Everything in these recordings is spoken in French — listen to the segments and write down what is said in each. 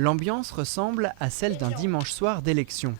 L'ambiance ressemble à celle d'un dimanche soir d'élection.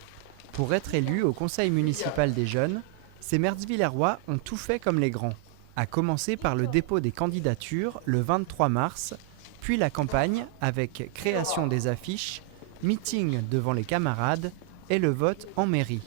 Pour être élu au conseil municipal des jeunes, ces Mertz-Villerrois ont tout fait comme les grands, à commencer par le dépôt des candidatures le 23 mars, puis la campagne avec création des affiches, meeting devant les camarades et le vote en mairie.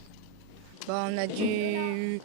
On a dû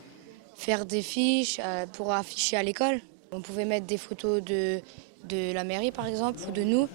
faire des fiches pour afficher à l'école. On pouvait mettre des photos de la mairie par exemple ou de nous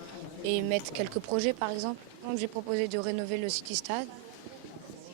et mettre quelques projets par exemple. J'ai proposé de rénover le City Stade,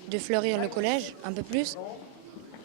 de fleurir le collège un peu plus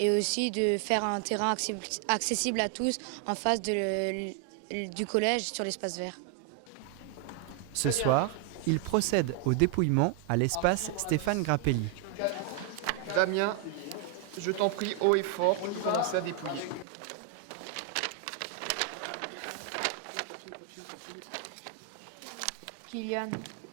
et aussi de faire un terrain accessible à tous en face du collège sur l'espace vert. Ce soir, ils procèdent au dépouillement à l'espace Stéphane Grappelli. Damien, je t'en prie haut et fort pour commencer à dépouiller.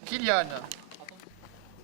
Kylian.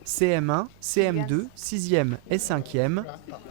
CM1, CM2, 6e et 5e,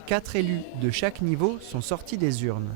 4 élus de chaque niveau sont sortis des urnes.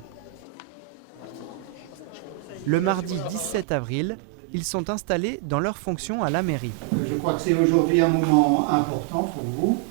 Le mardi 17 avril, ils sont installés dans leurs fonctions à la mairie. Je crois que c'est aujourd'hui un moment important pour vous,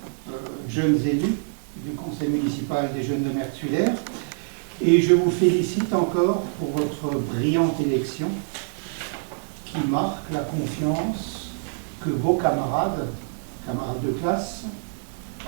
jeunes élus du conseil municipal des jeunes de Mertz-Villers. Et je vous félicite encore pour votre brillante élection qui marque la confiance que vos camarades de classe,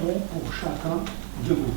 ont pour chacun de vous.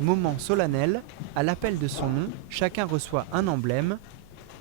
Moment solennel, à l'appel de son nom, chacun reçoit un emblème,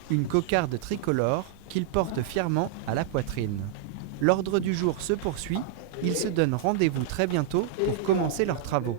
une cocarde tricolore qu'il porte fièrement à la poitrine. L'ordre du jour se poursuit, ils se donnent rendez-vous très bientôt pour commencer leurs travaux.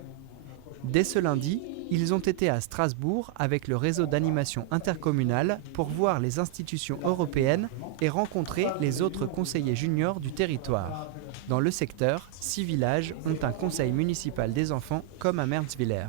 Dès ce lundi, ils ont été à Strasbourg avec le réseau d'animation intercommunale pour voir les institutions européennes et rencontrer les autres conseillers juniors du territoire. Dans le secteur, 6 villages ont un conseil municipal des enfants comme à Mertz-Villers.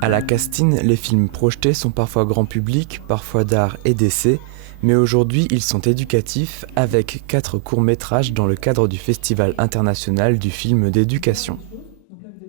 À la Castine, les films projetés sont parfois grand public, parfois d'art et d'essai, mais aujourd'hui ils sont éducatifs avec 4 courts-métrages dans le cadre du Festival international du film d'éducation.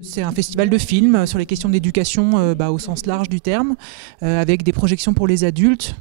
C'est un festival de films sur les questions d'éducation au sens large du terme, avec des projections pour les adultes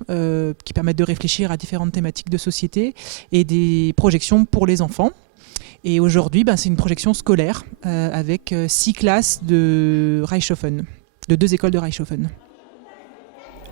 qui permettent de réfléchir à différentes thématiques de société et des projections pour les enfants. Et aujourd'hui, c'est une projection scolaire avec 6 classes de Reichshofen, de 2 écoles de Reichshofen.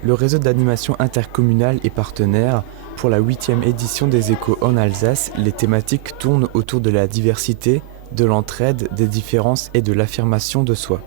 Le réseau d'animation intercommunale est partenaire. Pour la 8e édition des Échos en Alsace, les thématiques tournent autour de la diversité, de l'entraide, des différences et de l'affirmation de soi.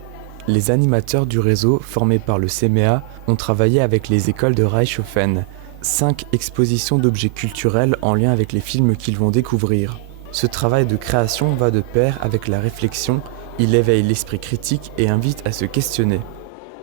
Les animateurs du réseau, formés par le CMEA, ont travaillé avec les écoles de Reichshofen. 5 expositions d'objets culturels en lien avec les films qu'ils vont découvrir. Ce travail de création va de pair avec la réflexion, il éveille l'esprit critique et invite à se questionner.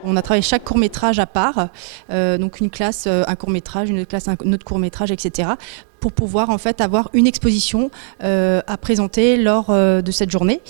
On a travaillé chaque court-métrage à part, donc une classe, un court-métrage, une autre classe, un autre court-métrage, etc. pour pouvoir en fait avoir une exposition à présenter lors de cette journée.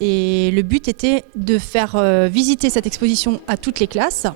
Et le but était de faire visiter cette exposition à toutes les classes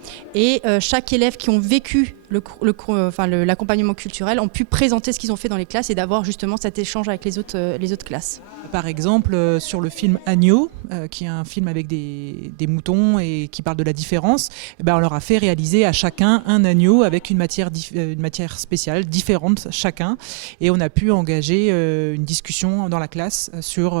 et chaque élève qui ont vécu l'accompagnement culturel ont pu présenter ce qu'ils ont fait dans les classes et d'avoir justement cet échange avec les autres classes. Par exemple, sur le film Agneau, qui est un film avec des moutons et qui parle de la différence, on leur a fait réaliser à chacun un agneau avec une matière spéciale, différente chacun. Et on a pu engager une discussion dans la classe sur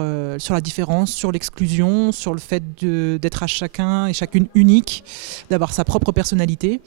la différence, sur l'exclusion, sur le fait d'être à chacun et chacune unique, d'avoir sa propre personnalité.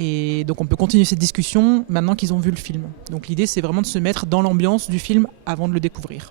Et donc on peut continuer cette discussion maintenant qu'ils ont vu le film. Donc l'idée c'est vraiment de se mettre dans l'ambiance du film avant de le découvrir.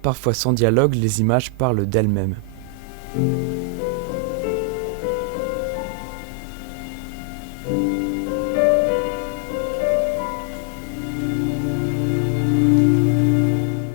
Parfois sans dialogue, les images parlent d'elles-mêmes.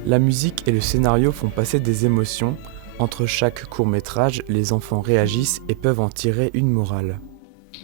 La musique et le scénario font passer des émotions. Entre chaque court-métrage, les enfants réagissent et peuvent en tirer une morale.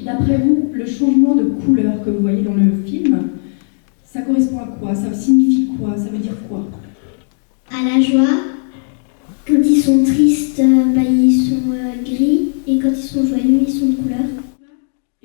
D'après vous, le changement de couleur que vous voyez dans le film, ça correspond à quoi? Ça signifie quoi? Ça veut dire quoi? À la joie. Quand ils sont tristes, ils sont gris. Et quand ils sont joyeux, ils sont de couleur.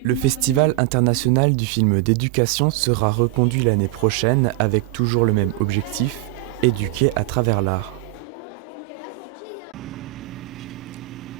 Le Festival international du film d'éducation sera reconduit l'année prochaine avec toujours le même objectif, éduquer à travers l'art.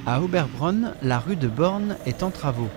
À Oberbronn, la rue de Born est en travaux.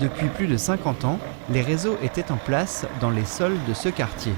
Depuis plus de 50 ans, les réseaux étaient en place dans les sols de ce quartier.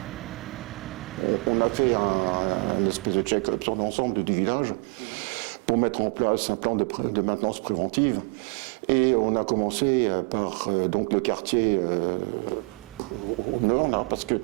On a fait un espèce de check-up sur l'ensemble du village pour mettre en place un plan de maintenance préventive. Et on a commencé par donc le quartier au nord, là, parce que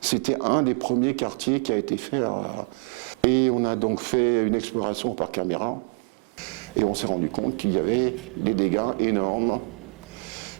c'était un des premiers quartiers qui a été fait. Et on a donc fait une exploration par caméra. Et on s'est rendu compte qu'il y avait des dégâts énormes.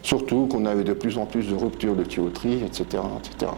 Surtout qu'on avait de plus en plus de ruptures de tuyauterie, etc., etc.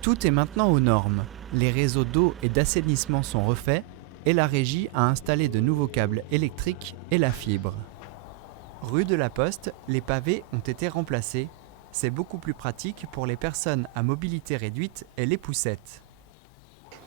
Tout est maintenant aux normes. Les réseaux d'eau et d'assainissement sont refaits et la régie a installé de nouveaux câbles électriques et la fibre. Rue de la Poste, les pavés ont été remplacés. C'est beaucoup plus pratique pour les personnes à mobilité réduite et les poussettes.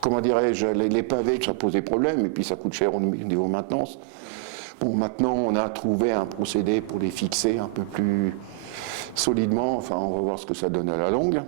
Comment dirais-je, les pavés, ça posait problème et puis ça coûte cher au niveau maintenance. Bon, maintenant, on a trouvé un procédé pour les fixer un peu plus solidement. Enfin, on va voir ce que ça donne à la longue.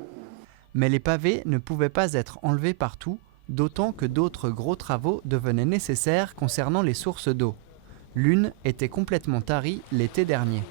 Mais les pavés ne pouvaient pas être enlevés partout, d'autant que d'autres gros travaux devenaient nécessaires concernant les sources d'eau. L'une était complètement tarie l'été dernier.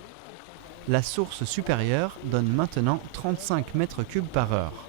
La source supérieure donne maintenant 35 mètres cubes par heure.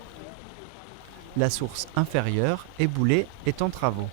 La source inférieure, éboulée, est en travaux.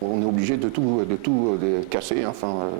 On est obligé de tout casser, enfin,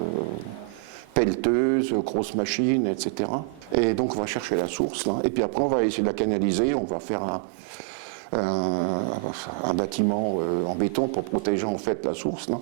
pelleteuse, grosses machines, etc. Et donc on va chercher la source, là. Et puis après on va essayer de la canaliser, on va faire un bâtiment en béton pour protéger en fait la source, là.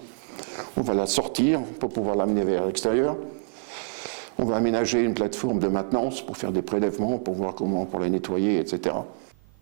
On va la sortir pour pouvoir l'amener vers l'extérieur. On va aménager une plateforme de maintenance pour faire des prélèvements, pour voir comment, pour la nettoyer, etc.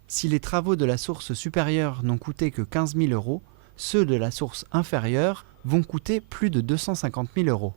Si les travaux de la source supérieure n'ont coûté que 15 000 €, ceux de la source inférieure vont coûter plus de 250 000 €.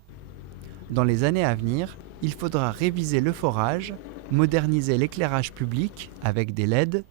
Dans les années à venir, il faudra réviser le forage, moderniser l'éclairage public avec des LED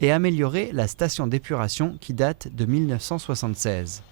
et améliorer la station d'épuration qui date de 1976.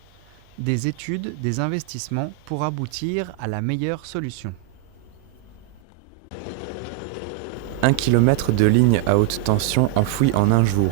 Des études, des investissements pour aboutir à la meilleure solution. 1 km de ligne à haute tension enfouie en un jour.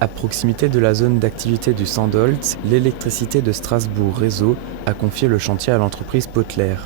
À proximité de la zone d'activité du Sandholz, l'électricité de Strasbourg Réseau a confié le chantier à l'entreprise Potler.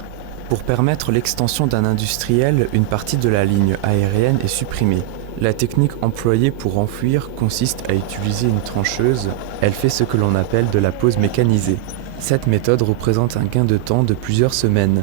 Pour permettre l'extension d'un industriel, une partie de la ligne aérienne est supprimée. La technique employée pour enfouir consiste à utiliser une trancheuse. Elle fait ce que l'on appelle de la pose mécanisée. Cette méthode représente un gain de temps de plusieurs semaines.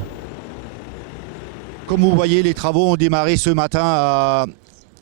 Comme vous voyez, les travaux ont démarré ce matin à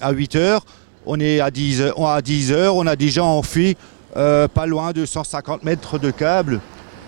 8 h. On est à 10 h. On a déjà enfui pas loin de 150 mètres de câbles,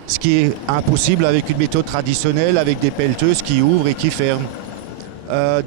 ce qui est impossible avec une méthode traditionnelle, avec des pelleteuses qui ouvrent et qui ferment.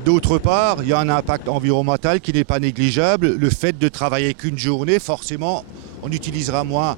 D'autre part, il y a un impact environnemental qui n'est pas négligeable. Le fait de travailler qu'une journée, forcément, on utilisera moins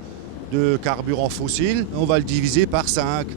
de carburant fossile. On va le diviser par 5.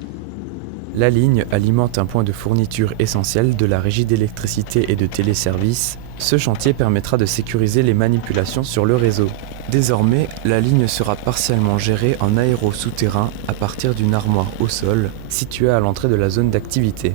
La ligne alimente un point de fourniture essentiel de la régie d'électricité et de téléservices. Ce chantier permettra de sécuriser les manipulations sur le réseau. Désormais, la ligne sera partiellement gérée en aéro souterrain à partir d'une armoire au sol située à l'entrée de la zone d'activité.